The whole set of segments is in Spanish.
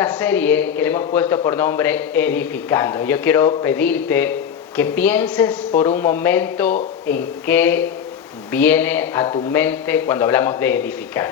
una serie que le hemos puesto por nombre Edificando. Yo quiero pedirte que pienses por un momento en qué viene a tu mente cuando hablamos de edificar.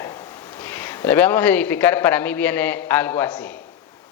Cuando hablamos de edificar, para mí viene algo así: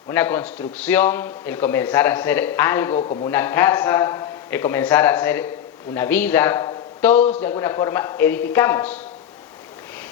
una construcción, el comenzar a hacer algo como una casa, el comenzar a hacer una vida. Todos de alguna forma edificamos.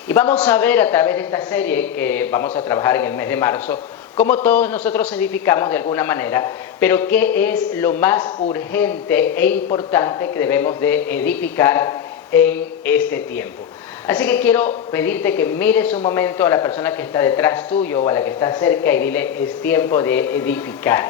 Y vamos a ver a través de esta serie que vamos a trabajar en el mes de marzo, cómo todos nosotros edificamos de alguna manera, pero qué es lo más urgente e importante que debemos de edificar en este tiempo. Así que quiero pedirte que mires un momento a la persona que está detrás tuyo o a la que está cerca y dile: es tiempo de edificar.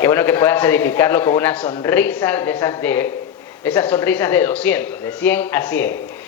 Qué bueno que puedas edificarlo con una sonrisa de esas sonrisas de 200, de 100 a 100.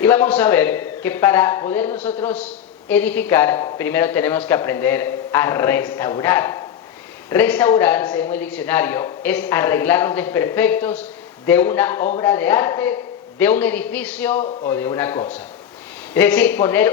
Y vamos a ver que para poder nosotros edificar, primero tenemos que aprender a restaurar. Restaurar, según el diccionario, es arreglar los desperfectos de una obra de arte, de un edificio o de una cosa. Es decir, poner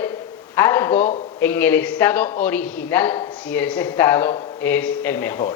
algo en el estado original, si ese estado es el mejor.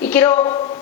Y quiero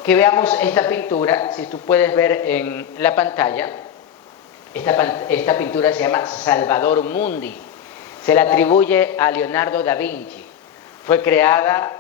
que veamos esta pintura, si tú puedes ver en la pantalla. Esta pintura se llama Salvator Mundi. Se la atribuye a Leonardo da Vinci. Fue creada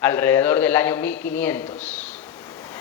alrededor del año 1500.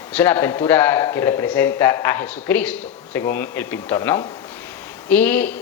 Es una pintura que representa a Jesucristo, según el pintor, ¿no? Y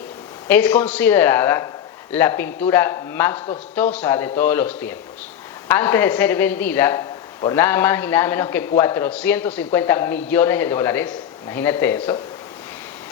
es considerada la pintura más costosa de todos los tiempos. Antes de ser vendida por nada más y nada menos que 450 millones de dólares, imagínate eso.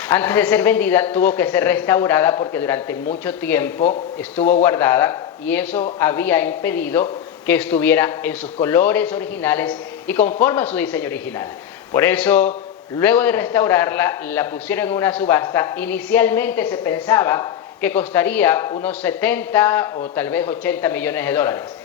Antes de ser vendida tuvo que ser restaurada porque durante mucho tiempo estuvo guardada y eso había impedido que estuviera en sus colores originales y conforme a su diseño original. Por eso, luego de restaurarla, la pusieron en una subasta. Inicialmente se pensaba que costaría unos 70 o tal vez 80 millones de dólares.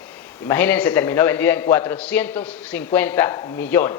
Imagínense, terminó vendida en 450 millones.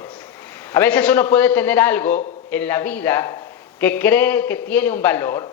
A veces uno puede tener algo en la vida que cree que tiene un valor,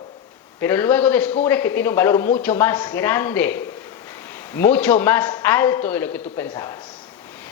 pero luego descubres que tiene un valor mucho más grande, mucho más alto de lo que tú pensabas.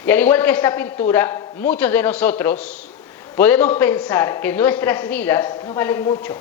Y al igual que esta pintura, muchos de nosotros podemos pensar que nuestras vidas no valen mucho,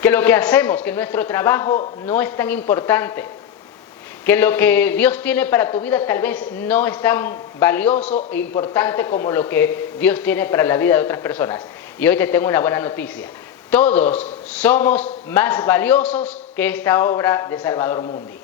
que lo que hacemos, que nuestro trabajo no es tan importante, que lo que Dios tiene para tu vida tal vez no es tan valioso e importante como lo que Dios tiene para la vida de otras personas. Y hoy te tengo una buena noticia: todos somos más valiosos que esta obra de Salvator Mundi.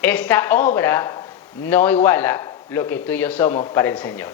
Esta obra no iguala lo que tú y yo somos para el Señor.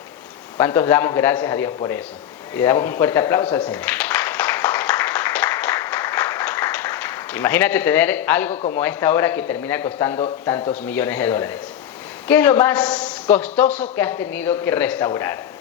¿Cuántos damos gracias a Dios por eso? Y le damos un fuerte aplauso al Señor. Imagínate tener algo como esta obra que termina costando tantos millones de dólares. ¿Qué es lo más costoso que has tenido que restaurar?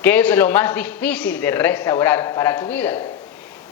¿Qué es lo más difícil de restaurar para tu vida?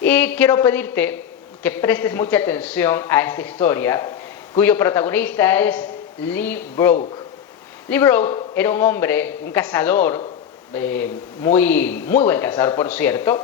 Y quiero pedirte que prestes mucha atención a esta historia, cuyo protagonista es Lee Brock. Lee Brock era un hombre, un cazador, muy buen cazador, por cierto,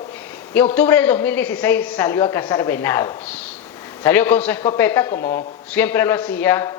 y en octubre del 2016 salió a cazar venados. Salió con su escopeta, como siempre lo hacía.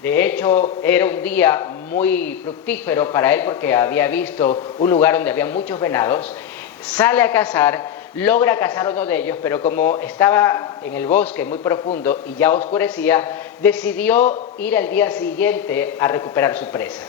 De hecho, era un día muy fructífero para él porque había visto un lugar donde había muchos venados. Sale a cazar, logra cazar uno de ellos, pero como estaba en el bosque muy profundo y ya oscurecía, decidió ir al día siguiente a recuperar su presa.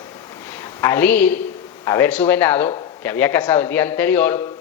Al ir a ver su venado, que había cazado el día anterior,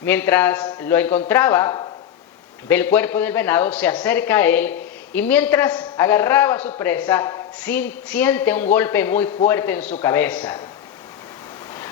mientras lo encontraba, ve el cuerpo del venado, se acerca a él y mientras agarraba a su presa, siente un golpe muy fuerte en su cabeza.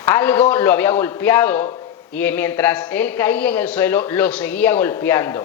Algo lo había golpeado y mientras él caía en el suelo, lo seguía golpeando.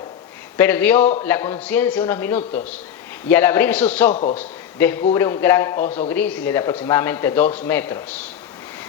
Perdió la conciencia unos minutos y al abrir sus ojos, descubre un gran oso grizzly de aproximadamente 2 metros.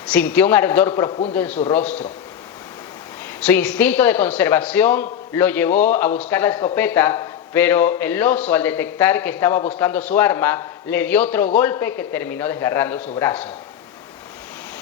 Sintió un ardor profundo en su rostro. Su instinto de conservación lo llevó a buscar la escopeta, pero el oso, al detectar que estaba buscando su arma, le dio otro golpe que terminó desgarrando su brazo.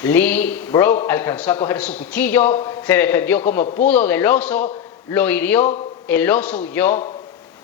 Lee Brock alcanzó a coger su cuchillo, se defendió como pudo del oso, lo hirió, el oso huyó,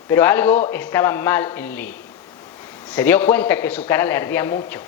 pero algo estaba mal en Lee. Se dio cuenta que su cara le ardía mucho.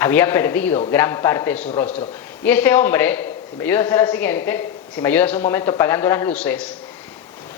había perdido gran parte de su rostro. Y este hombre, si me ayudas a la siguiente, si me ayudas un momento apagando las luces,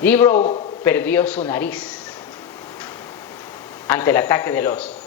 Lee Rowe perdió su nariz ante el ataque del oso.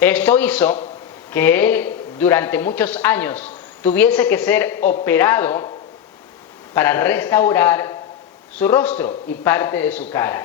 Esto hizo que él durante muchos años tuviese que ser operado para restaurar su rostro y parte de su cara.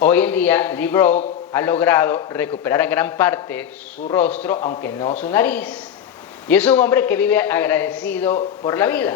Hoy en día Lee Rowe ha logrado recuperar en gran parte su rostro, aunque no su nariz, y es un hombre que vive agradecido por la vida.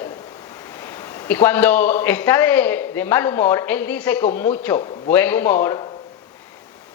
Y cuando está de mal humor, él dice con mucho buen humor: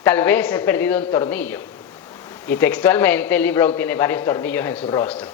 tal vez he perdido un tornillo. Y textualmente Lee Rowe tiene varios tornillos en su rostro.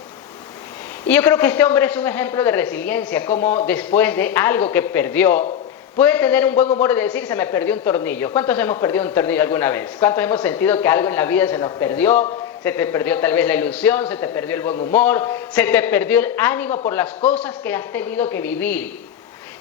Y yo creo que este hombre es un ejemplo de resiliencia, como después de algo que perdió, puede tener un buen humor de decir: se me perdió un tornillo. ¿Cuántos hemos perdido un tornillo alguna vez? ¿Cuántos hemos sentido que algo en la vida se nos perdió? Se te perdió tal vez la ilusión, se te perdió el buen humor, se te perdió el ánimo por las cosas que has tenido que vivir.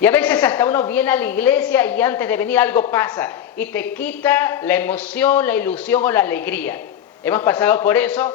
Y a veces hasta uno viene a la iglesia y antes de venir algo pasa y te quita la emoción, la ilusión o la alegría. Hemos pasado por eso.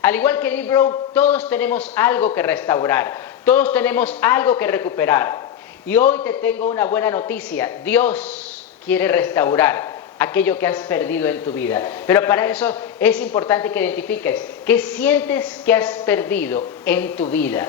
Al igual que Lee Rowe, todos tenemos algo que restaurar, todos tenemos algo que recuperar. Y hoy te tengo una buena noticia: Dios quiere restaurar aquello que has perdido en tu vida. Pero para eso es importante que identifiques qué sientes que has perdido en tu vida.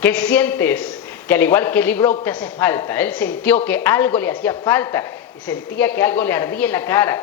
¿Qué sientes que al igual que Lee Rowe te hace falta? Él sintió que algo le hacía falta y sentía que algo le ardía en la cara.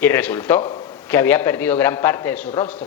Y resultó que había perdido gran parte de su rostro.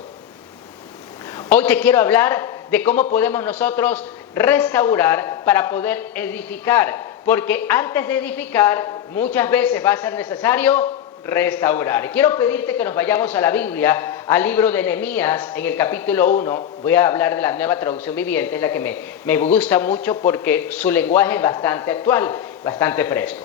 Hoy te quiero hablar de cómo podemos nosotros restaurar para poder edificar, porque antes de edificar muchas veces va a ser necesario restaurar. Y quiero pedirte que nos vayamos a la Biblia, al libro de Nehemías, en el capítulo 1. Voy a hablar de la Nueva Traducción Viviente, es la que me gusta mucho porque su lenguaje es bastante actual, bastante fresco.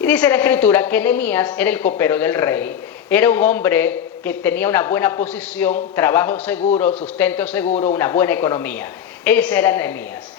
Y dice la Escritura que Nehemías era el copero del rey, era un hombre que tenía una buena posición, trabajo seguro, sustento seguro, una buena economía. Ese era Nehemías.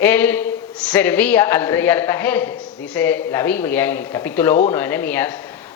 Él servía al rey Artajerjes. Dice la Biblia en el capítulo 1 de Nehemías: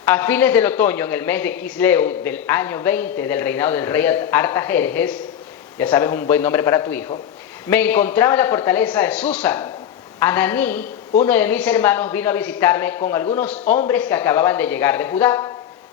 a fines del otoño, en el mes de Quisleu, del año 20 del reinado del rey Artajerjes, ya sabes, un buen nombre para tu hijo, me encontraba en la fortaleza de Susa. Ananí, uno de mis hermanos, vino a visitarme con algunos hombres que acababan de llegar de Judá.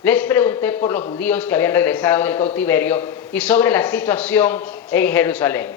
Les pregunté por los judíos que habían regresado del cautiverio y sobre la situación en Jerusalén.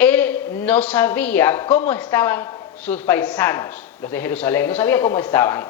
Él no sabía cómo estaban sus paisanos, los de Jerusalén, no sabía cómo estaban.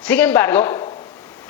Sin embargo,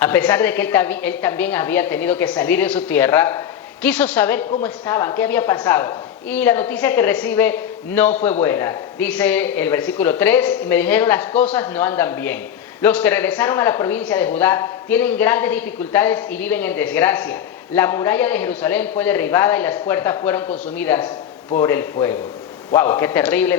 a pesar de que él también había tenido que salir de su tierra, quiso saber cómo estaban, qué había pasado. Y la noticia que recibe no fue buena. Dice el versículo 3, y me dijeron: las cosas no andan bien. Los que regresaron a la provincia de Judá tienen grandes dificultades y viven en desgracia. La muralla de Jerusalén fue derribada y las puertas fueron consumidas por el fuego. ¡Wow! ¡Qué terrible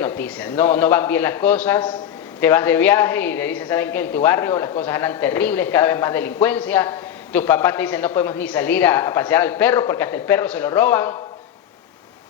noticia! No van bien las cosas. Te vas de viaje y te dicen: ¿saben qué? En tu barrio las cosas andan terribles, cada vez más delincuencia. Tus papás te dicen: no podemos ni salir a pasear al perro porque hasta el perro se lo roban.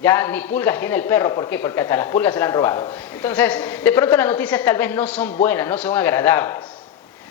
Ya ni pulgas tiene el perro. ¿Por qué? Porque hasta las pulgas se la han robado. Entonces, de pronto las noticias tal vez no son buenas, no son agradables.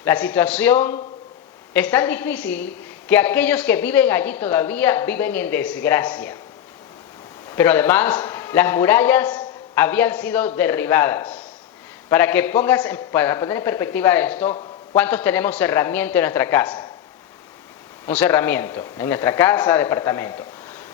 La situación es tan difícil que aquellos que viven allí todavía viven en desgracia. Pero además, las murallas habían sido derribadas. Para poner en perspectiva esto, ¿cuántos tenemos cerramiento en nuestra casa? Un cerramiento en nuestra casa, departamento.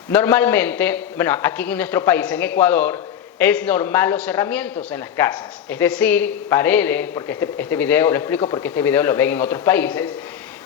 Normalmente, aquí en nuestro país, en Ecuador, es normal los cerramientos en las casas. Es decir, paredes, porque este video, lo explico porque este video lo ven en otros países.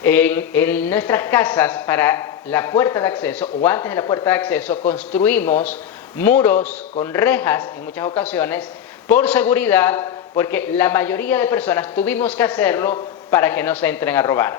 En nuestras casas, para la puerta de acceso o antes de la puerta de acceso, construimos muros con rejas en muchas ocasiones por seguridad, porque la mayoría de personas tuvimos que hacerlo para que no se entren a robar.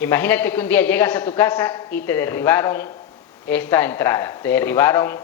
Imagínate que un día llegas a tu casa y te derribaron esta entrada, te derribaron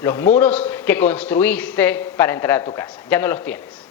los muros que construiste para entrar a tu casa. Ya no los tienes.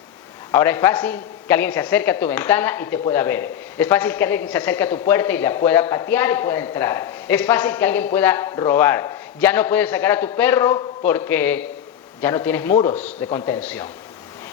Ahora es fácil que alguien se acerque a tu ventana y te pueda ver. Es fácil que alguien se acerque a tu puerta y la pueda patear y pueda entrar. Es fácil que alguien pueda robar. Ya no puedes sacar a tu perro porque ya no tienes muros de contención.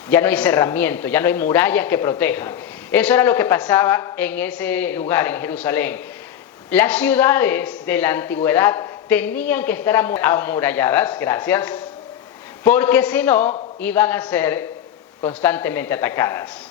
Ya no hay cerramiento, ya no hay murallas que protejan. Eso era lo que pasaba en ese lugar, en Jerusalén. Las ciudades de la antigüedad tenían que estar amuralladas, gracias, porque si no iban a ser constantemente atacadas.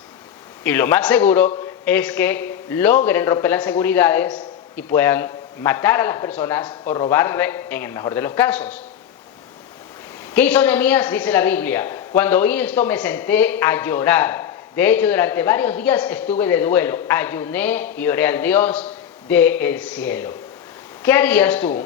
Y lo más seguro es que logren romper las seguridades y puedan matar a las personas o robarle en el mejor de los casos. ¿Qué hizo Nehemías? Dice la Biblia: cuando oí esto me senté a llorar. De hecho, durante varios días estuve de duelo, ayuné y oré al Dios del cielo. ¿Qué harías tú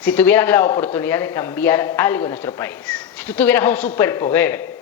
si tuvieras la oportunidad de cambiar algo en nuestro país? Si tú tuvieras un superpoder,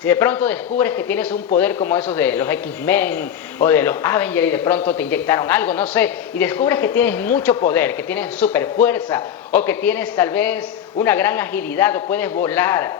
si de pronto descubres que tienes un poder como esos de los X-Men o de los Avengers y de pronto te inyectaron algo, no sé, y descubres que tienes mucho poder, que tienes superfuerza o que tienes tal vez una gran agilidad o puedes volar,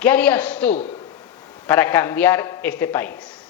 ¿qué harías tú para cambiar este país?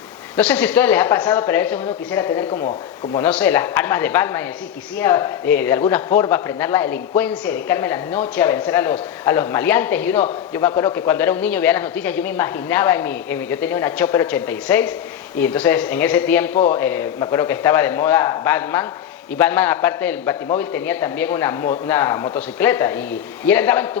No sé si a ustedes les ha pasado, pero a veces uno quisiera tener como no sé, las armas de Batman y así, quisiera de alguna forma frenar la delincuencia, dedicarme las noches a vencer a los maleantes. Y yo me acuerdo que cuando era un niño veía las noticias, yo me imaginaba, yo tenía una Chopper 86, y entonces en ese tiempo me acuerdo que estaba de moda Batman, y Batman, aparte del Batimóvil, tenía también una motocicleta, y él andaba en tu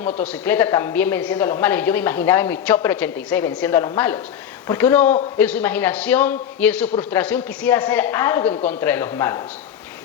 motocicleta también venciendo a los malos, y yo me imaginaba en mi Chopper 86 venciendo a los malos. Porque uno en su imaginación y en su frustración quisiera hacer algo en contra de los malos.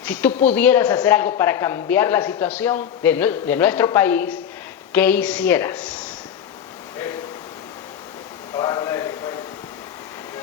Si tú pudieras hacer algo para cambiar la situación de nuestro país, ¿qué hicieras?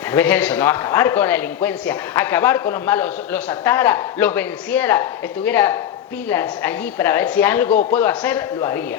Tal vez eso, ¿no? Acabar con la delincuencia, acabar con los malos, los atara, los venciera, estuviera pilas allí para ver si algo puedo hacer, lo haría.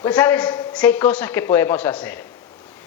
Pues sabes, si hay cosas que podemos hacer,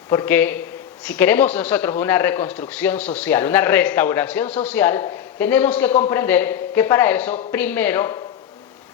porque si queremos nosotros una reconstrucción social, una restauración social, tenemos que comprender que para eso primero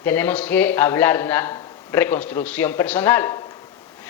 tenemos que hablar de una reconstrucción personal.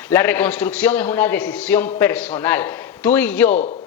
La reconstrucción es una decisión personal. Tú y yo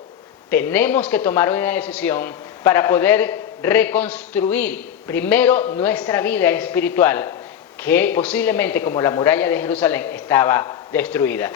tenemos que tomar una decisión para poder reconstruir primero nuestra vida espiritual, que posiblemente, como la muralla de Jerusalén, estaba destruida.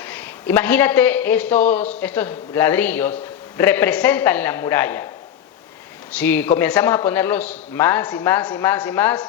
Imagínate, estos ladrillos representan la muralla. Si comenzamos a ponerlos más y más y más y más,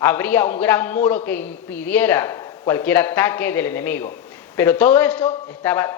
habría un gran muro que impidiera cualquier ataque del enemigo. Pero todo esto estaba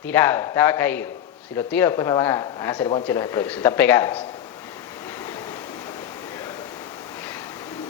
tirado, estaba caído. Si lo tiro, después me van a hacer bonche los productos, están pegados.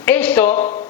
Esto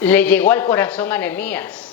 le llegó al corazón a Nehemías.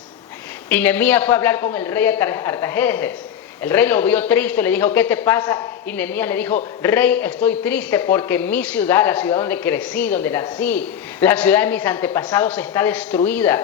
Y Nehemías fue a hablar con el rey Artajerjes. El rey lo vio triste, le dijo: ¿qué te pasa? Y Nehemías le dijo: rey, estoy triste porque mi ciudad, la ciudad donde crecí, donde nací, la ciudad de mis antepasados está destruida.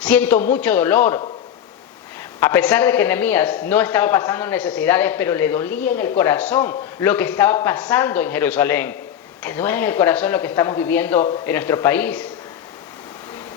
Siento mucho dolor. A pesar de que Nehemías no estaba pasando necesidades, pero le dolía en el corazón lo que estaba pasando en Jerusalén. ¿Te duele en el corazón lo que estamos viviendo en nuestro país?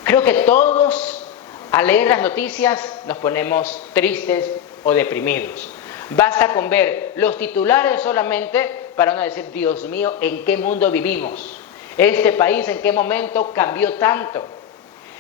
Creo que todos, al leer las noticias, nos ponemos tristes o deprimidos. Basta con ver los titulares solamente para uno decir: Dios mío, ¿en qué mundo vivimos? Este país, ¿en qué momento cambió tanto?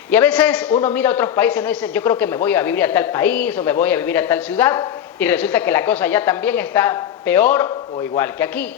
Y a veces uno mira a otros países y uno dice: yo creo que me voy a vivir a tal país o me voy a vivir a tal ciudad, y resulta que la cosa ya también está peor o igual que aquí.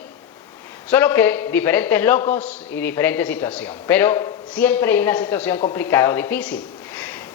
Solo que diferentes locos y diferente situación, pero siempre hay una situación complicada o difícil.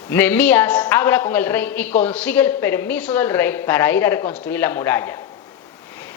Nehemías habla con el rey y consigue el permiso del rey para ir a reconstruir la muralla.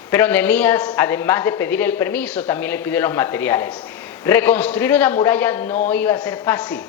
Pero Nehemías, además de pedir el permiso, también le pide los materiales. Reconstruir una muralla no iba a ser fácil.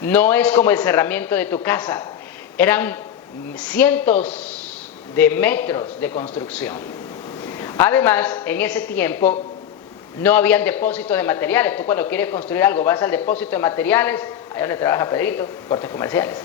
No es como el cerramiento de tu casa. Eran cientos de metros de construcción. Además, en ese tiempo no habían depósitos de materiales. Tú cuando quieres construir algo vas al depósito de materiales, ahí donde trabaja Pedrito, cortes comerciales.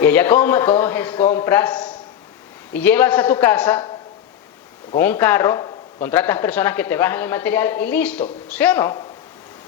Y allá coges, compras y llevas a tu casa con un carro, contratas personas que te bajan el material y listo, ¿sí o no?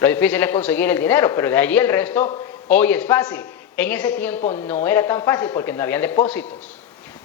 Lo difícil es conseguir el dinero, pero de allí el resto hoy es fácil. En ese tiempo no era tan fácil porque no habían depósitos,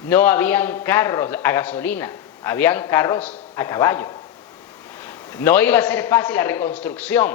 no habían carros a gasolina, habían carros a caballo. No iba a ser fácil la reconstrucción.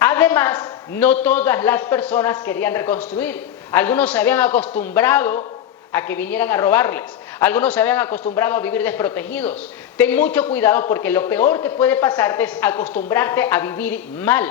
Además, no todas las personas querían reconstruir. Algunos se habían acostumbrado a que vinieran a robarles. Algunos se habían acostumbrado a vivir desprotegidos. Ten mucho cuidado porque lo peor que puede pasarte es acostumbrarte a vivir mal.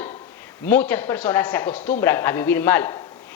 Muchas personas se acostumbran a vivir mal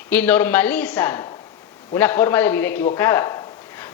y normalizan una forma de vida equivocada.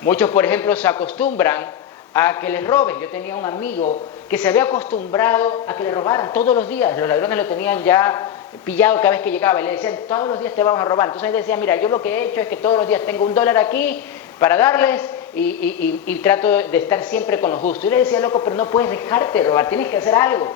Muchos, por ejemplo, se acostumbran a que les roben. Yo tenía un amigo que se había acostumbrado a que le robaran todos los días. Los ladrones lo tenían ya pillado cada vez que llegaba y le decían, todos los días te vamos a robar. Entonces él decía, mira, yo lo que he hecho es que todos los días tengo $1 aquí para darles y trato de estar siempre con lo justo. Y le decía, loco, pero no puedes dejarte robar, tienes que hacer algo.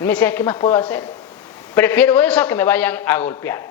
Y me decía, ¿qué más puedo hacer? Prefiero eso a que me vayan a golpear.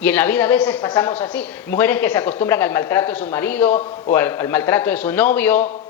Y en la vida a veces pasamos así. Mujeres que se acostumbran al maltrato de su marido o al maltrato de su novio.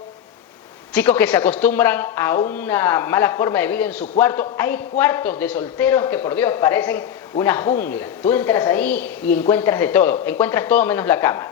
Chicos que se acostumbran a una mala forma de vida en su cuarto. Hay cuartos de solteros que por Dios parecen una jungla. Tú entras ahí y encuentras de todo. Encuentras todo menos la cama.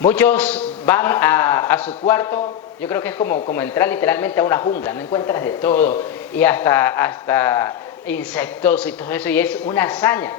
Muchos van a su cuarto. Yo creo que es como entrar literalmente a una jungla. No encuentras de todo. Y hasta insectos y todo eso. Y es una hazaña.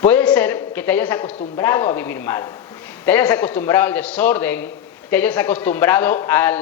Puede ser que te hayas acostumbrado a vivir mal. Te hayas acostumbrado al desorden, te hayas acostumbrado a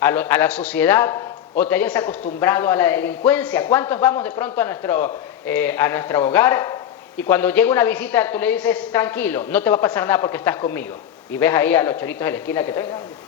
la sociedad o te hayas acostumbrado a la delincuencia. ¿Cuántos vamos de pronto a nuestro hogar y cuando llega una visita tú le dices, tranquilo, no te va a pasar nada porque estás conmigo? Y ves ahí a los choritos de la esquina que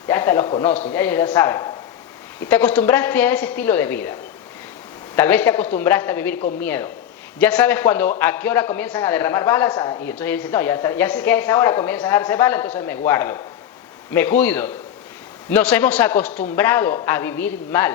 ya hasta los conozco, ya ellos ya saben. Y te acostumbraste a ese estilo de vida. Tal vez te acostumbraste a vivir con miedo. Ya sabes a qué hora comienzan a derramar balas y entonces dices, no, ya sé que a esa hora comienzan a darse balas, entonces me guardo, me cuido. Nos hemos acostumbrado a vivir mal,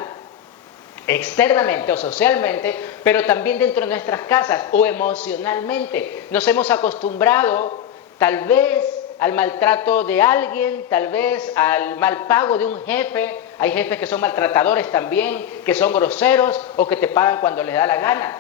externamente o socialmente, pero también dentro de nuestras casas o emocionalmente. Nos hemos acostumbrado tal vez al maltrato de alguien, tal vez al mal pago de un jefe. Hay jefes que son maltratadores también, que son groseros o que te pagan cuando les da la gana.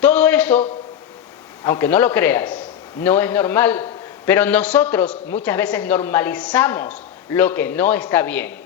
Todo esto, aunque no lo creas, no es normal, pero nosotros muchas veces normalizamos lo que no está bien.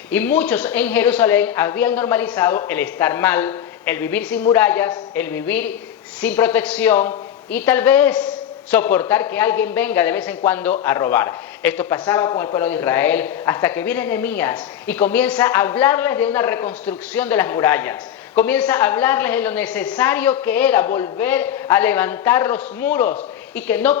Y muchos en Jerusalén habían normalizado el estar mal, el vivir sin murallas, el vivir sin protección y tal vez soportar que alguien venga de vez en cuando a robar. Esto pasaba con el pueblo de Israel hasta que viene Nehemías y comienza a hablarles de una reconstrucción de las murallas. Comienza a hablarles de lo necesario que era volver a levantar los muros y que no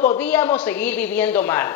podíamos seguir viviendo mal.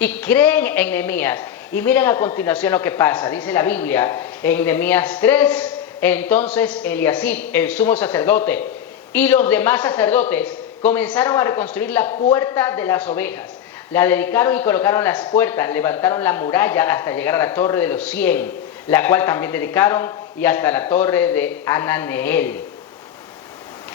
Y creen en Nehemías. Y miren a continuación lo que pasa. Dice la Biblia en Nehemías 3, entonces Eliasib, el sumo sacerdote, y los demás sacerdotes comenzaron a reconstruir la puerta de las ovejas. La dedicaron y colocaron las puertas, levantaron la muralla hasta llegar a la torre de los 100, la cual también dedicaron, y hasta la torre de Ananeel.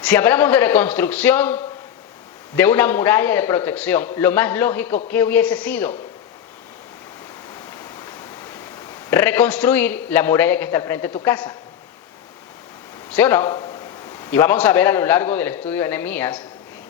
Si hablamos de reconstrucción de una muralla de protección, lo más lógico que hubiese sido reconstruir la muralla que está al frente de tu casa. ¿Sí o no? Y vamos a ver a lo largo del estudio de Nehemías,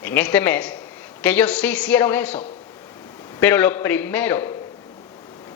en este mes, que ellos sí hicieron eso. Pero lo primero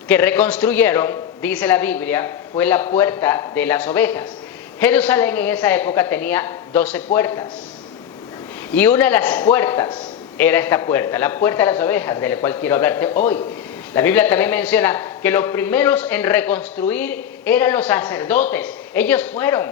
que reconstruyeron, dice la Biblia, fue la puerta de las ovejas. Jerusalén en esa época tenía 12 puertas. Y una de las puertas era esta puerta, la puerta de las ovejas, de la cual quiero hablarte hoy. La Biblia también menciona que los primeros en reconstruir eran los sacerdotes. Ellos fueron.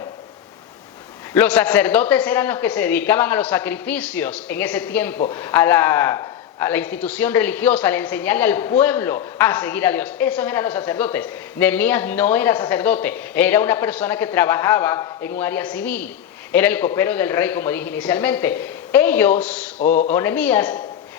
Los sacerdotes eran los que se dedicaban a los sacrificios en ese tiempo, a la institución religiosa, al enseñarle al pueblo a seguir a Dios. Esos eran los sacerdotes. Nehemías no era sacerdote, era una persona que trabajaba en un área civil. Era el copero del rey, como dije inicialmente. Ellos, o Nehemías,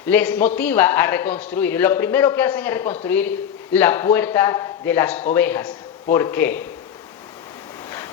les motiva a reconstruir. Y lo primero que hacen es reconstruir la puerta de las ovejas. ¿Por qué?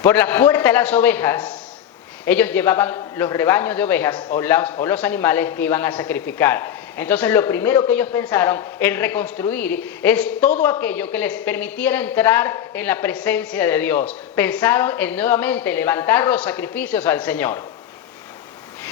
Por la puerta de las ovejas, ellos llevaban los rebaños de ovejas o los animales que iban a sacrificar. Entonces lo primero que ellos pensaron en reconstruir es todo aquello que les permitiera entrar en la presencia de Dios. Pensaron en nuevamente levantar los sacrificios al Señor.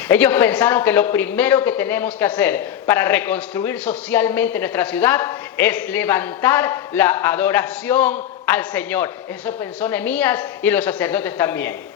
Ellos pensaron que lo primero que tenemos que hacer para reconstruir socialmente nuestra ciudad es levantar la adoración al Señor. Eso pensó Nehemías y los sacerdotes también.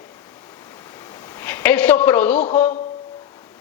Esto produjo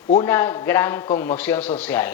una gran conmoción social.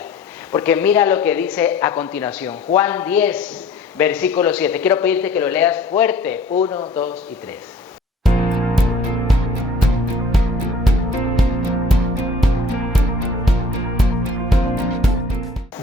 Porque mira lo que dice a continuación. Juan 10, versículo 7. Quiero pedirte que lo leas fuerte. 1, 2 y 3.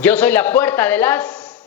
Yo soy la puerta de las...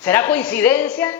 ¿Será coincidencia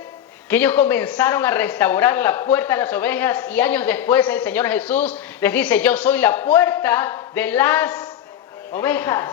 que ellos comenzaron a restaurar la puerta de las ovejas y años después el Señor Jesús les dice, yo soy la puerta de las ovejas?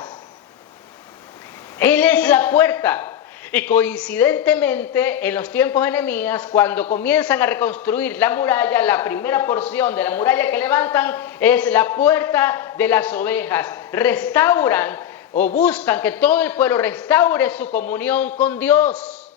Él es la puerta. Y coincidentemente, en los tiempos de Nehemías, cuando comienzan a reconstruir la muralla, la primera porción de la muralla que levantan es la puerta de las ovejas. Restauran o buscan que todo el pueblo restaure su comunión con Dios.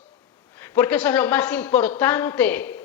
Porque eso es lo más importante.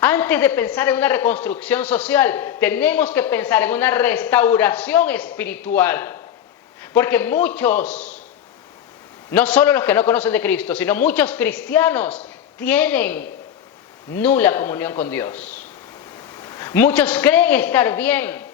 Antes de pensar en una reconstrucción social, tenemos que pensar en una restauración espiritual. Porque muchos, no solo los que no conocen de Cristo, sino muchos cristianos tienen nula comunión con Dios. Muchos creen estar bien.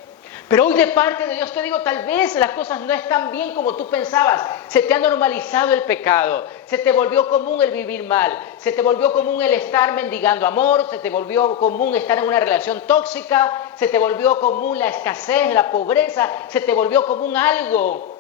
Pero hoy de parte de Dios te digo, tal vez las cosas no están bien como tú pensabas. Se te ha normalizado el pecado. Se te volvió común el vivir mal. Se te volvió común el estar mendigando amor. Se te volvió común estar en una relación tóxica. Se te volvió común la escasez, la pobreza. Se te volvió común algo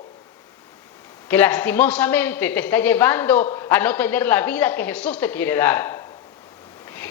que lastimosamente te está llevando a no tener la vida que Jesús te quiere dar.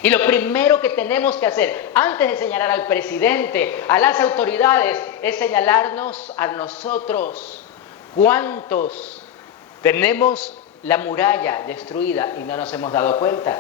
Y lo primero que tenemos que hacer, antes de señalar al presidente, a las autoridades, es señalarnos a nosotros. ¿Cuántos tenemos la muralla destruida y no nos hemos dado cuenta?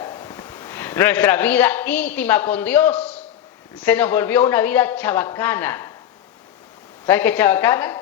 Nuestra vida íntima con Dios se nos volvió una vida chabacana. ¿Sabes qué es chabacana?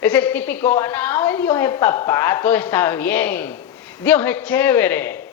Es el típico, no, Dios es papá, todo está bien, Dios es chévere.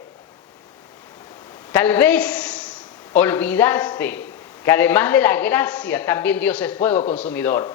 Tal vez olvidaste que además de la gracia, también Dios es fuego consumidor.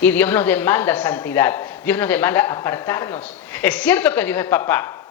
Y Dios nos demanda santidad, Dios nos demanda apartarnos. Es cierto que Dios es papá,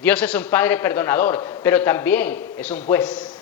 Dios es un padre perdonador, pero también es un juez.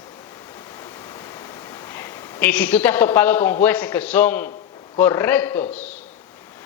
Y si tú te has topado con jueces que son correctos,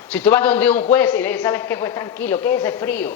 si tú vas donde un juez y le dices, ¿sabes qué, juez? Tranquilo, quédese frío,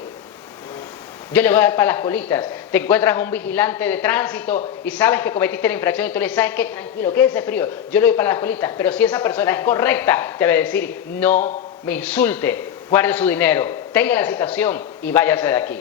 yo le voy a dar para las colitas. Te encuentras a un vigilante de tránsito y sabes que cometiste la infracción y tú le dices, ¿sabes qué? Tranquilo, quédese frío, yo le doy para las colitas. Pero si esa persona es correcta, te va a decir, no me insulte, guarde su dinero, tenga la citación y váyase de aquí.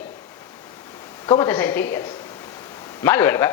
¿Cómo te sentirías? Mal, ¿verdad?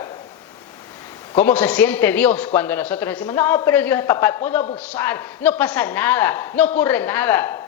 ¿Cómo se siente Dios cuando nosotros decimos, no, pero Dios es papá, puedo abusar, no pasa nada, no ocurre nada?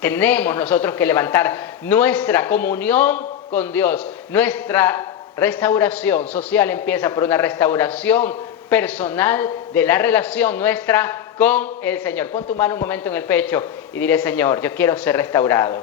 Tenemos nosotros que levantar nuestra comunión con Dios. Nuestra restauración social empieza por una restauración personal de la relación nuestra con el Señor. Pon tu mano un momento en el pecho y dile, Señor, yo quiero ser restaurado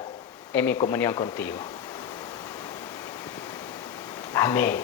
en mi comunión contigo. Amén.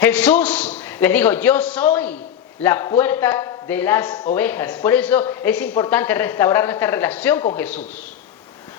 Jesús les dijo, yo soy la puerta de las ovejas. Por eso es importante restaurar nuestra relación con Jesús.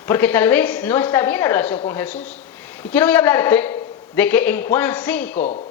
Porque tal vez no está bien la relación con Jesús. Y quiero hoy hablarte de que en Juan 5,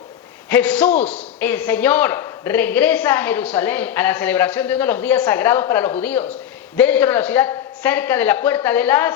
Jesús, el Señor, regresa a Jerusalén a la celebración de uno de los días sagrados para los judíos. Dentro de la ciudad, cerca de la puerta de las...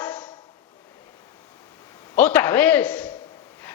Otra vez,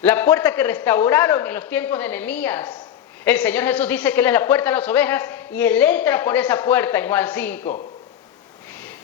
la puerta que restauraron en los tiempos de Nehemías. El Señor Jesús dice que Él es la puerta de las ovejas y Él entra por esa puerta en Juan 5.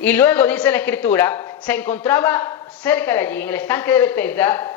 Y luego dice la Escritura, se encontraba cerca de allí, en el estanque de Betesda,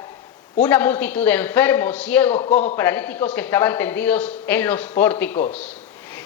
una multitud de enfermos, ciegos, cojos, paralíticos que estaban tendidos en los pórticos.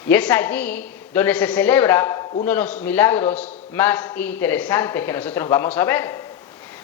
Y es allí donde se celebra uno de los milagros más interesantes que nosotros vamos a ver.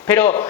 Pero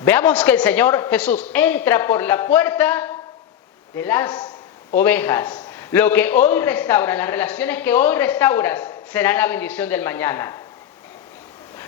veamos que el Señor Jesús entra por la puerta de las ovejas. Lo que hoy restauras, las relaciones que hoy restauras, serán la bendición del mañana.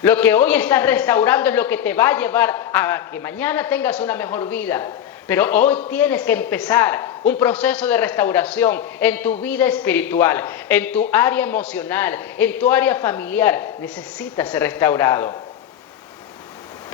Lo que hoy estás restaurando es lo que te va a llevar a que mañana tengas una mejor vida. Pero hoy tienes que empezar un proceso de restauración en tu vida espiritual, en tu área emocional, en tu área familiar. Necesitas ser restaurado.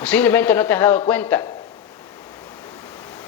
Posiblemente no te has dado cuenta,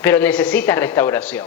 pero necesitas restauración.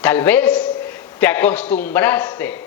Tal vez te acostumbraste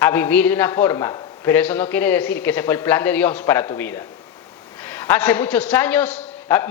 a vivir de una forma, pero eso no quiere decir que ese fue el plan de Dios para tu vida. Hace muchos años,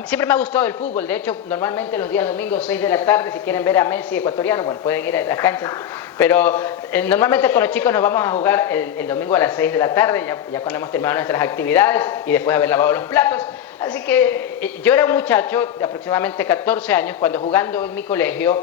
siempre me ha gustado el fútbol. De hecho, normalmente los días domingos, 6 de la tarde, si quieren ver a Messi ecuatoriano, bueno, pueden ir a las canchas. Pero normalmente con los chicos nos vamos a jugar el domingo a las 6 de la tarde, ya cuando hemos terminado nuestras actividades y después de haber lavado los platos. Así que yo era un muchacho de aproximadamente 14 años cuando jugando en mi colegio,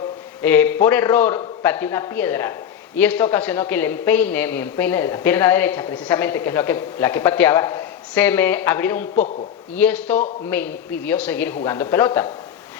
por error pateé una piedra. Y esto ocasionó que mi empeine de la pierna derecha, precisamente, que es la que pateaba, se me abriera un poco. Y esto me impidió seguir jugando pelota.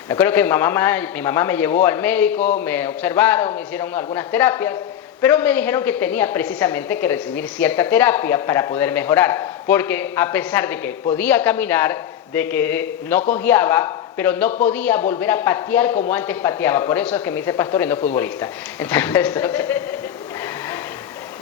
Me acuerdo que mi mamá me llevó al médico, me observaron, me hicieron algunas terapias, pero me dijeron que tenía precisamente que recibir cierta terapia para poder mejorar. Porque a pesar de que podía caminar, de que no cojeaba, pero no podía volver a patear como antes pateaba. Por eso es que me hice pastor y no futbolista. Entonces,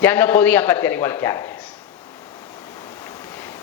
ya no podía patear igual que antes.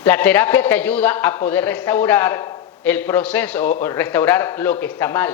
La terapia te ayuda a poder restaurar el proceso o restaurar lo que está mal.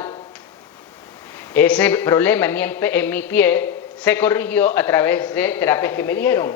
Ese problema en mi pie se corrigió a través de terapias que me dieron.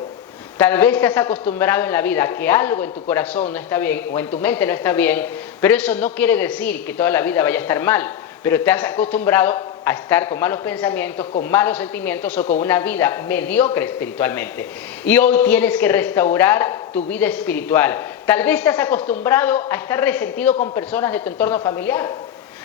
Tal vez te has acostumbrado en la vida a que algo en tu corazón no está bien o en tu mente no está bien, pero eso no quiere decir que toda la vida vaya a estar mal. Pero te has acostumbrado a estar con malos pensamientos, con malos sentimientos o con una vida mediocre espiritualmente. Y hoy tienes que restaurar tu vida espiritual. Tal vez te has acostumbrado a estar resentido con personas de tu entorno familiar.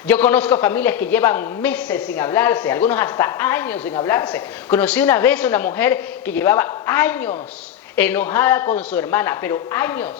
Yo conozco familias que llevan meses sin hablarse, algunos hasta años sin hablarse. Conocí una vez a una mujer que llevaba años enojada con su hermana, pero años,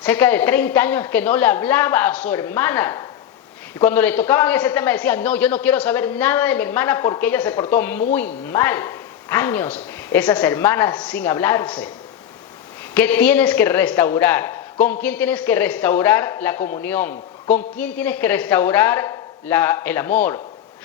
cerca de 30 años que no le hablaba a su hermana. Y cuando le tocaban ese tema decía, no, yo no quiero saber nada de mi hermana porque ella se portó muy mal. Años, esas hermanas sin hablarse. ¿Qué tienes que restaurar? ¿Con quién tienes que restaurar la comunión? ¿Con quién tienes que restaurar el amor?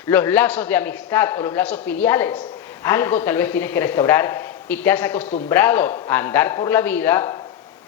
Los lazos de amistad o los lazos filiales. Algo tal vez tienes que restaurar y te has acostumbrado a andar por la vida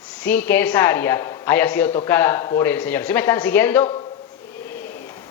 sin que esa área haya sido tocada por el Señor. ¿Sí me están siguiendo?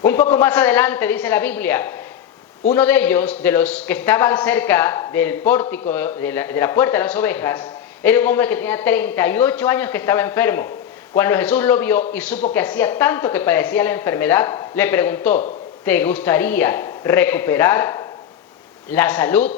Un poco más adelante dice la Biblia, uno de ellos, de los que estaban cerca del pórtico de la puerta de las ovejas, era un hombre que tenía 38 años que estaba enfermo. Cuando Jesús lo vio y supo que hacía tanto que padecía la enfermedad, le preguntó, ¿te gustaría recuperar la salud?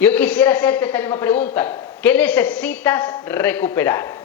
Yo quisiera hacerte esta misma pregunta, ¿qué necesitas recuperar?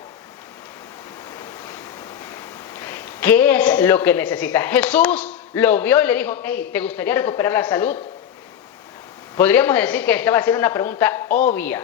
¿Qué es lo que necesitas? Jesús lo vio y le dijo, hey, ¿te gustaría recuperar la salud? Podríamos decir que estaba haciendo una pregunta obvia.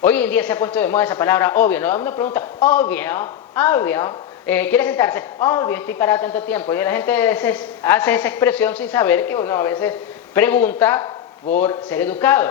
Hoy en día se ha puesto de moda esa palabra obvia, ¿no? Una pregunta obvia. ¿Quiere sentarse? Obvio, estoy parado tanto tiempo. Y la gente hace esa expresión sin saber que uno a veces pregunta por ser educado.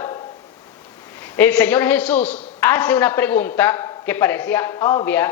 El Señor Jesús hace una pregunta que parecía obvia.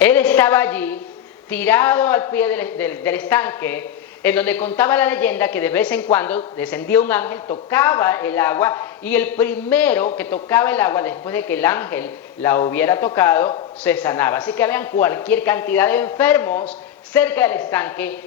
Él estaba allí, tirado al pie del estanque, en donde contaba la leyenda que de vez en cuando descendía un ángel, tocaba el agua, y el primero que tocaba el agua, después de que el ángel la hubiera tocado, se sanaba. Así que habían cualquier cantidad de enfermos cerca del estanque,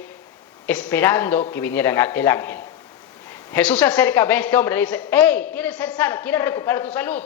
esperando que viniera el ángel. Jesús se acerca, ve a este hombre y le dice, hey, ¿quieres ser sano? ¿Quieres recuperar tu salud?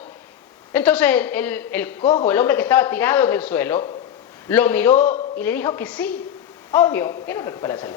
Entonces el cojo, el hombre que estaba tirado en el suelo, lo miró y le dijo que sí, obvio, quiero recuperar la salud.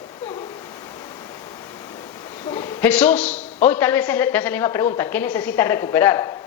Jesús, hoy tal vez te hace la misma pregunta, ¿qué necesitas recuperar?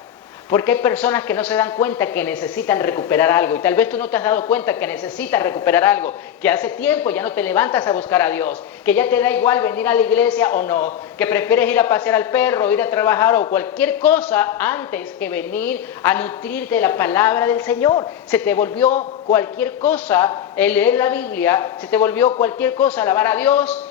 Porque hay personas que no se dan cuenta que necesitan recuperar algo, y tal vez tú no te has dado cuenta que necesitas recuperar algo, que hace tiempo ya no te levantas a buscar a Dios, que ya te da igual venir a la iglesia o no, que prefieres ir a pasear al perro, ir a trabajar o cualquier cosa antes que venir a nutrirte de la palabra del Señor. Se te volvió cualquier cosa el leer la Biblia, se te volvió cualquier cosa alabar a Dios.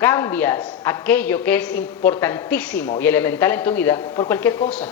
Cambias aquello que es importantísimo y elemental en tu vida por cualquier cosa.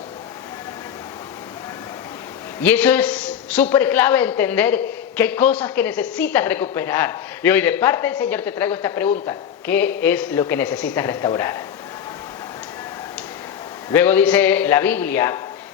Y eso es súper clave, entender que hay cosas que necesitas recuperar. Y hoy de parte del Señor te traigo esta pregunta, ¿qué es lo que necesitas restaurar? Luego dice la Biblia,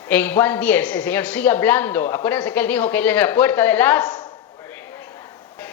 en Juan 10, el Señor sigue hablando. Acuérdense que Él dijo que Él es la puerta de las...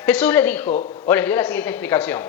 Jesús le dijo, o les dio la siguiente explicación.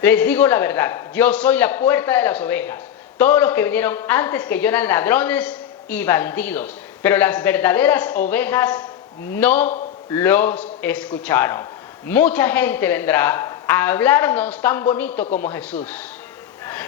Les digo la verdad, yo soy la puerta de las ovejas. Todos los que vinieron antes que yo eran ladrones y bandidos. Pero las verdaderas ovejas no los escucharon. Mucha gente vendrá a hablarnos tan bonito como Jesús.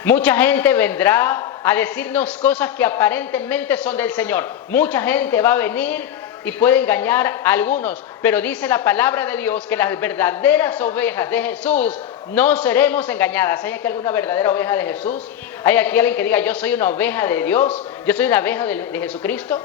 Mucha gente vendrá a decirnos cosas que aparentemente son del Señor. Mucha gente va a venir y puede engañar a algunos, pero dice la palabra de Dios que las verdaderas ovejas de Jesús no seremos engañadas. ¿Hay aquí alguna verdadera oveja de Jesús? ¿Hay aquí alguien que diga, yo soy una oveja de Dios? ¿Yo soy una oveja de Jesucristo?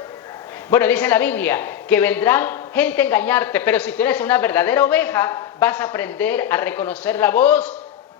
Bueno, dice la Biblia que vendrán gente a engañarte, pero si tú eres una verdadera oveja, vas a aprender a reconocer la voz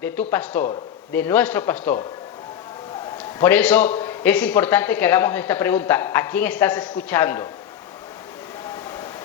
de tu pastor, de nuestro pastor. Por eso es importante que hagamos esta pregunta: ¿a quién estás escuchando?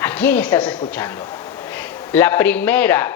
¿A quién estás escuchando? La primera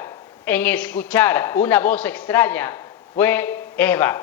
en escuchar una voz extraña fue Eva.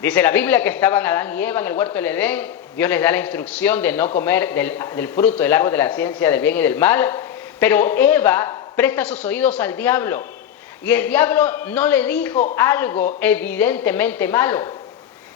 Dice la Biblia que estaban Adán y Eva en el huerto del Edén. Dios les da la instrucción de no comer del fruto del árbol de la ciencia del bien y del mal. Pero Eva presta sus oídos al diablo. Y el diablo no le dijo algo evidentemente malo.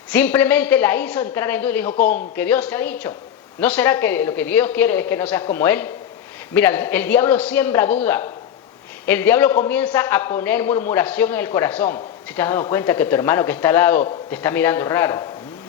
Simplemente la hizo entrar en duda y le dijo, con que Dios te ha dicho. ¿No será que lo que Dios quiere es que no seas como Él? Mira, el diablo siembra duda. El diablo comienza a poner murmuración en el corazón. Si te has dado cuenta que tu hermano que está al lado te está mirando raro,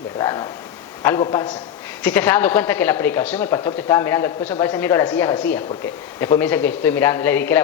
¿verdad? No. Algo pasa. Si te estás dando cuenta que en la predicación el pastor te estaba mirando, después a veces miro las sillas vacías, porque después me dicen que estoy mirando, le dediqué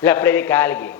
la prédica a alguien.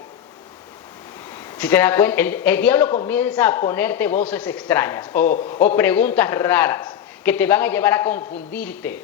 Si te das cuenta, el diablo comienza a ponerte voces extrañas o preguntas raras que te van a llevar a confundirte.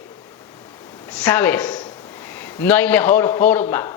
¿Sabes? No hay mejor forma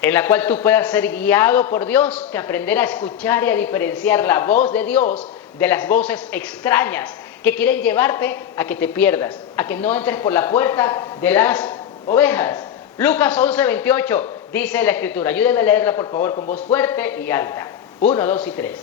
en la cual tú puedas ser guiado por Dios que aprender a escuchar y a diferenciar la voz de Dios de las voces extrañas que quieren llevarte a que te pierdas, a que no entres por la puerta de las ovejas. Lucas 11:28 dice la Escritura. Ayúdenme a leerla por favor con voz fuerte y alta. 1, 2 y 3.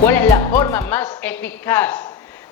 ¿Cuál es la forma más eficaz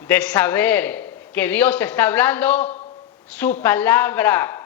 de saber que Dios te está hablando? Su palabra.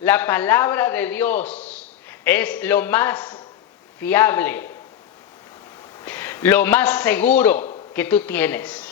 La palabra de Dios es lo más fiable, lo más seguro que tú tienes.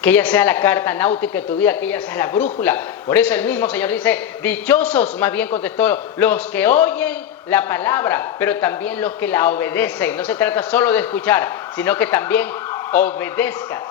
Que ella sea la carta náutica de tu vida, que ella sea la brújula. Por eso el mismo Señor dice, dichosos, más bien contestó, los que oyen la palabra, pero también los que la obedecen. No se trata solo de escuchar, sino que también obedezcas.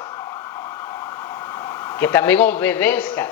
Que también obedezcas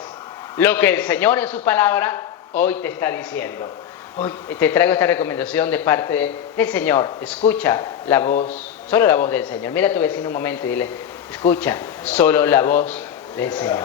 lo que el Señor en su palabra hoy te está diciendo. Hoy te traigo esta recomendación de parte del Señor. Escucha la voz, solo la voz del Señor. Mira a tu vecino un momento y dile, escucha solo la voz del Señor.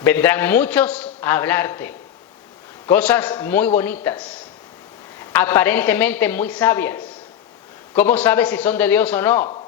Vendrán muchos a hablarte cosas muy bonitas, aparentemente muy sabias. ¿Cómo sabes si son de Dios o no?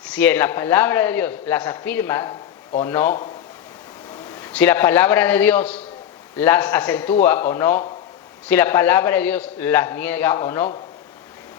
Si en la palabra de Dios las afirma o no. Si la palabra de Dios las acentúa o no. Si la palabra de Dios las niega o no.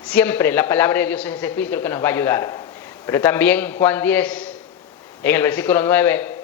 Siempre la palabra de Dios es ese filtro que nos va a ayudar. Pero también Juan 10, en el versículo 9,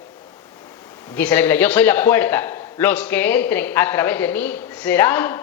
dice la Biblia, yo soy la puerta. Los que entren a través de mí serán...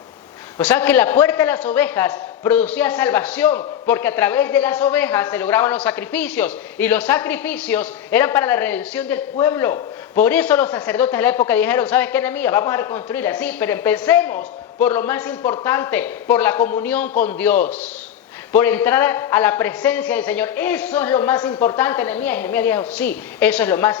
O sea que la puerta de las ovejas producía salvación, porque a través de las ovejas se lograban los sacrificios, y los sacrificios eran para la redención del pueblo. Por eso los sacerdotes de la época dijeron, ¿sabes qué, Nehemías? Vamos a reconstruir así, pero empecemos por lo más importante, por la comunión con Dios, por entrar a la presencia del Señor. Eso es lo más importante, Nehemías. Y Nehemías dijo, sí, eso es lo más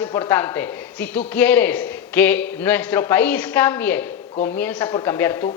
importante. Si tú quieres que nuestro país cambie, comienza por cambiar tú.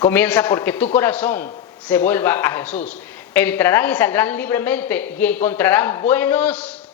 Comienza porque tu corazón se vuelva a Jesús. Entrarán y saldrán libremente y encontrarán buenos...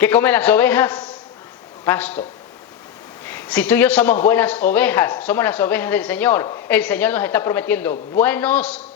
¿Qué comen las ovejas? Pasto. Si tú y yo somos buenas ovejas, somos las ovejas del Señor, el Señor nos está prometiendo buenos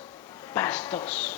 pastos,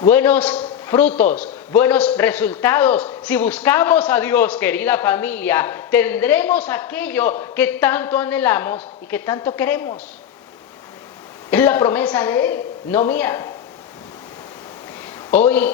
buenos frutos, buenos resultados. Si buscamos a Dios, querida familia, tendremos aquello que tanto anhelamos y que tanto queremos. Es la promesa de Él, no mía. Hoy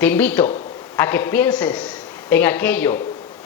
te invito a que pienses en aquello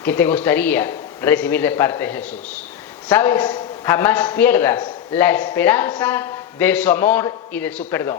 que te gustaría recibir de parte de Jesús. ¿Sabes? Jamás pierdas la esperanza de su amor y de su perdón.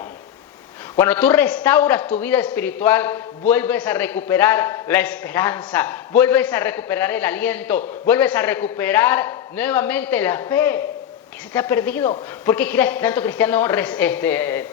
Cuando tú restauras tu vida espiritual, vuelves a recuperar la esperanza, vuelves a recuperar el aliento, vuelves a recuperar nuevamente la fe que se te ha perdido. ¿Por qué tanto cristiano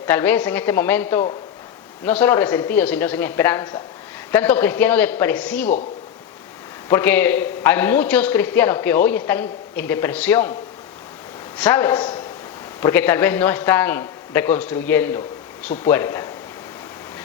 tal vez en este momento no solo resentido, sino sin esperanza? Tanto cristiano depresivo. Porque hay muchos cristianos que hoy están en depresión, ¿sabes? Porque tal vez no están reconstruyendo su puerta.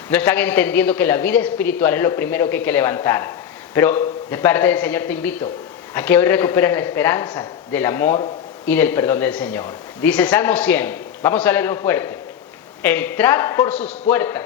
No están entendiendo que la vida espiritual es lo primero que hay que levantar. Pero de parte del Señor te invito a que hoy recuperes la esperanza del amor y del perdón del Señor. Dice Salmo 100, vamos a leerlo fuerte. Entrad por sus puertas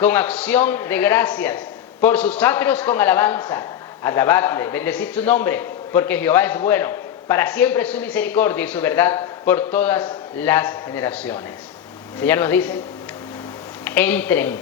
con acción de gracias, por sus atrios con alabanza. Alabadle, bendecid su nombre, porque Jehová es bueno, para siempre su misericordia y su verdad por todas las generaciones. El Señor nos dice, entren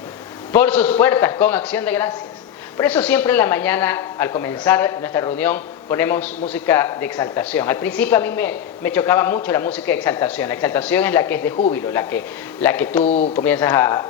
por sus puertas con acción de gracias. Por eso siempre en la mañana, al comenzar nuestra reunión, ponemos música de exaltación. Al principio a mí me chocaba mucho la música de exaltación. La exaltación es la que es de júbilo, la que tú comienzas a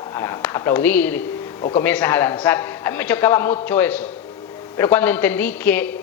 aplaudir o comienzas a danzar. A mí me chocaba mucho eso. Pero cuando entendí que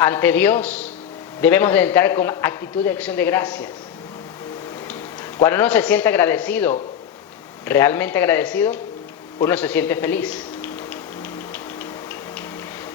ante Dios debemos de entrar con actitud de acción de gracias. Cuando uno se siente agradecido, realmente agradecido, uno se siente feliz.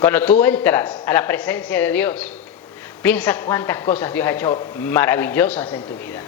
Cuando tú entras a la presencia de Dios, piensa cuántas cosas Dios ha hecho maravillosas en tu vida.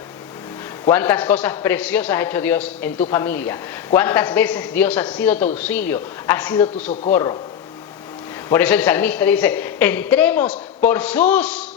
Cuántas cosas preciosas ha hecho Dios en tu familia. Cuántas veces Dios ha sido tu auxilio, ha sido tu socorro. Por eso el salmista dice, entremos por sus...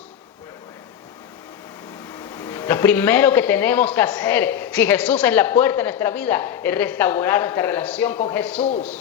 Lo primero que tenemos que hacer, si Jesús es la puerta de nuestra vida, es restaurar nuestra relación con Jesús.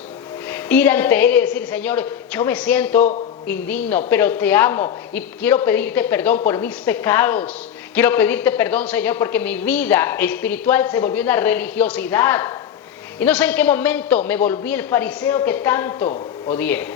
Ir ante Él y decir, Señor, yo me siento indigno, pero te amo y quiero pedirte perdón por mis pecados. Quiero pedirte perdón, Señor, porque mi vida espiritual se volvió una religiosidad. Y no sé en qué momento me volví el fariseo que tanto odié.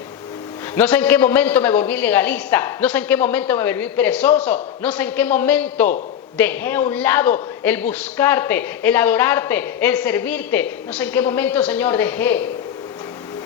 No sé en qué momento me volví legalista. No sé en qué momento me volví perezoso. No sé en qué momento dejé a un lado el buscarte, el adorarte, el servirte. No sé en qué momento, Señor, dejé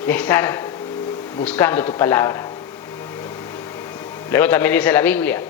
de estar buscando tu palabra. Luego también dice la Biblia,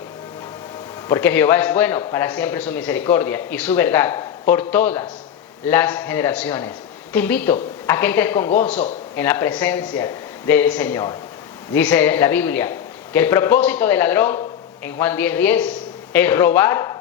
porque Jehová es bueno, para siempre su misericordia y su verdad por todas las generaciones. Te invito a que entres con gozo en la presencia del Señor. Dice la Biblia que el propósito del ladrón, en Juan 10:10, es robar,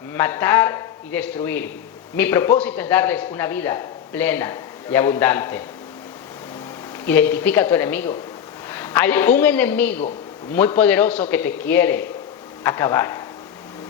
matar y destruir. Mi propósito es darles una vida plena y abundante. Identifica a tu enemigo. Hay un enemigo muy poderoso que te quiere acabar,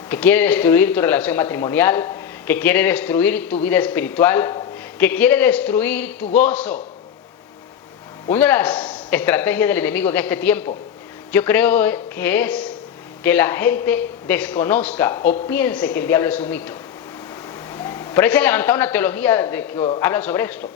que quiere destruir tu relación matrimonial, que quiere destruir tu vida espiritual, que quiere destruir tu gozo. Una de las estrategias del enemigo en este tiempo, yo creo que es que la gente desconozca o piense que el diablo es un mito. Por eso he levantado una teología de que hablan sobre esto.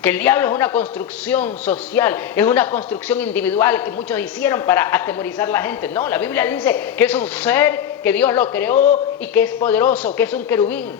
Que el diablo es una construcción social, es una construcción individual que muchos hicieron para atemorizar a la gente. No, la Biblia dice que es un ser que Dios lo creó y que es poderoso, que es un querubín.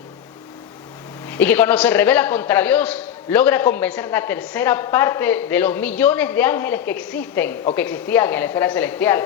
Y que cuando se revela contra Dios, logra convencer a la tercera parte de los millones de ángeles que existen o que existían en la esfera celestial.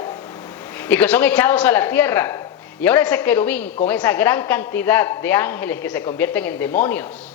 Y que son echados a la tierra. Y ahora ese querubín, con esa gran cantidad de ángeles que se convierten en demonios,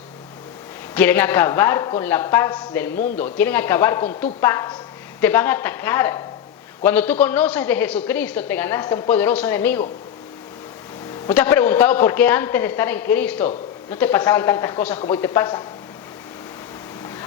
quieren acabar con la paz del mundo, quieren acabar con tu paz, te van a atacar. Cuando tú conoces de Jesucristo, te ganaste un poderoso enemigo. ¿No te has preguntado por qué antes de estar en Cristo no te pasaban tantas cosas como hoy te pasan?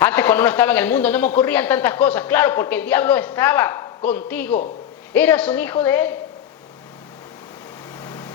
Antes, cuando uno estaba en el mundo, no me ocurrían tantas cosas. Claro, porque el diablo estaba contigo. Eras un hijo de Él.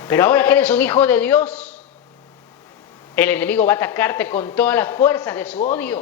Pero ahora que eres un hijo de Dios, el enemigo va a atacarte con todas las fuerzas de su odio.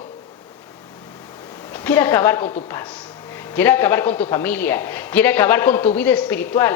Quiere acabar con tu paz, quiere acabar con tu familia, quiere acabar con tu vida espiritual.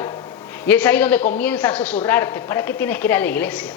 Y es ahí donde comienza a susurrarte, ¿para qué tienes que ir a la iglesia?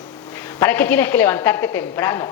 ¿Para qué tienes que levantarte temprano?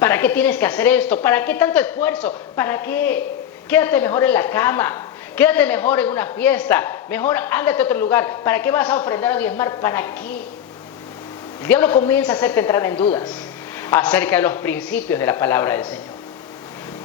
¿Para qué tienes que hacer esto? ¿Para qué tanto esfuerzo? ¿Para qué? Quédate mejor en la cama, quédate mejor en una fiesta, mejor ándate a otro lugar. ¿Para qué vas a ofrendar o diezmar? ¿Para qué? El diablo comienza a hacerte entrar en dudas acerca de los principios de la palabra del Señor.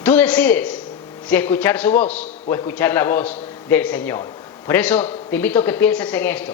Tú decides si escuchar su voz o escuchar la voz del Señor. Por eso te invito a que pienses en esto.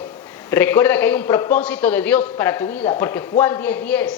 Recuerda que hay un propósito de Dios para tu vida, porque Juan 10:10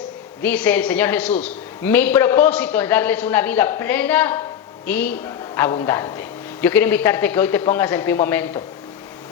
dice el Señor Jesús: mi propósito es darles una vida plena y abundante. Yo quiero invitarte que hoy te pongas en pie un momento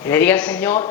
y le digas: Señor,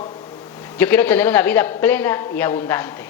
yo quiero tener una vida plena y abundante.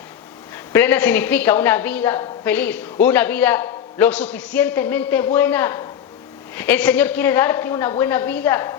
Plena significa una vida feliz, una vida lo suficientemente buena. El Señor quiere darte una buena vida.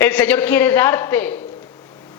El Señor quiere darte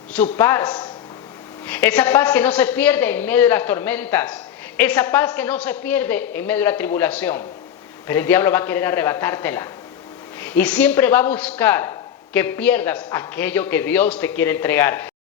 su paz. Esa paz que no se pierde en medio de las tormentas. Esa paz que no se pierde en medio de la tribulación. Pero el diablo va a querer arrebatártela. Y siempre va a buscar que pierdas aquello que Dios te quiere entregar.